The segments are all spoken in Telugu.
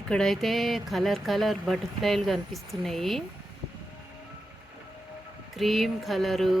ఇక్కడైతే కలర్ కలర్ బటర్ఫ్లైలు కనిపిస్తున్నాయి. క్రీమ్ కలరు,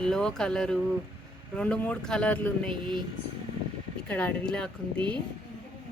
ఎల్లో కలరు, 2-3 కలర్లు ఉన్నాయి. ఇక్కడ అడవిలాకుంది.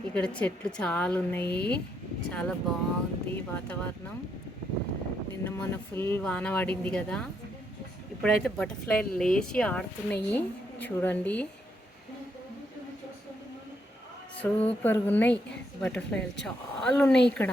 ఇక్కడ చెట్లు చాలా ఉన్నాయి. చాలా బాగుంది వాతావరణం. నిన్న మొన్న ఫుల్ వాన పడింది కదా. ఇప్పుడైతే బటర్ఫ్లైలు లేచి ఆడుతున్నాయి. చూడండి, సూపర్గా ఉన్నాయి. బటర్ఫ్లైలు చాలా ఉన్నాయి ఇక్కడ.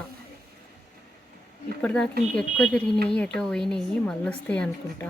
ఇప్పటిదాకా ఇంకెక్కువ తిరిగినాయి, ఎటో పోయినాయి, మళ్ళీ వస్తాయి అనుకుంటా.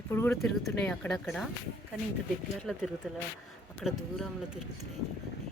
ఇప్పుడు కూడా తిరుగుతున్నాయి అక్కడక్కడ, కానీ ఇంత దగ్గరలో తిరుగుతలే, అక్కడ దూరంలో తిరుగుతున్నాయి. చూడండి,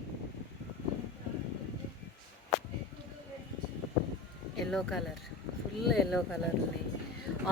yellow colour, full yellow colour ఉన్నాయి.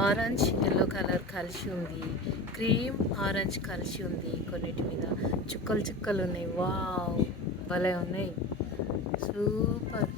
ఆరెంజ్ ఎల్లో కలర్ కలిసి ఉంది, క్రీమ్ ఆరెంజ్ కలిసి ఉంది. కొన్నిటి మీద చుక్కలు చుక్కలు ఉన్నాయి. వావ్, భలే ఉన్నాయి, సూపర్.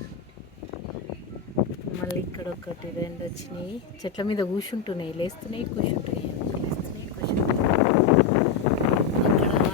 మళ్ళీ ఇక్కడ ఒకటి 2 వచ్చినాయి. చెట్ల మీద కూర్చుంటున్నాయి, లేస్తున్నాయి, కూర్చుంటున్నాయి, లేస్తున్నాయి, కూర్చుంటున్నాయి.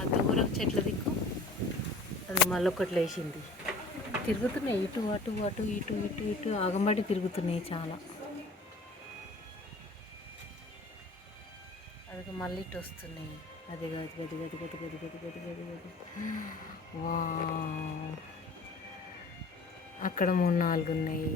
అక్కడ దూరం చెట్ల దిక్కు అది మళ్ళీ ఒకటి లేచింది. తిరుగుతున్నాయి ఇటు అటు అటు ఇటు ఇటు ఇటు ఆగంబడి తిరుగుతున్నాయి చాలా. అది మళ్ళీ ఇటు వస్తున్నాయి. అది గది గది గది గది గది గది గది గది గది. వా, అక్కడ 3-4 ఉన్నాయి.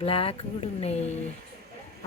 బ్లాక్ కూడా ఉన్నాయి,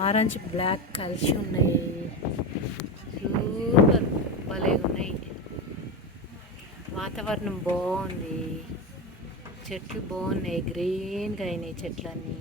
ఆరెంజ్ బ్లాక్ కలిసి ఉన్నాయి. సూపర్, భలే ఉన్నాయి. వాతావరణం బాగుంది, చెట్లు బాగున్నాయి, గ్రీన్గా అయినాయి చెట్లన్నీ.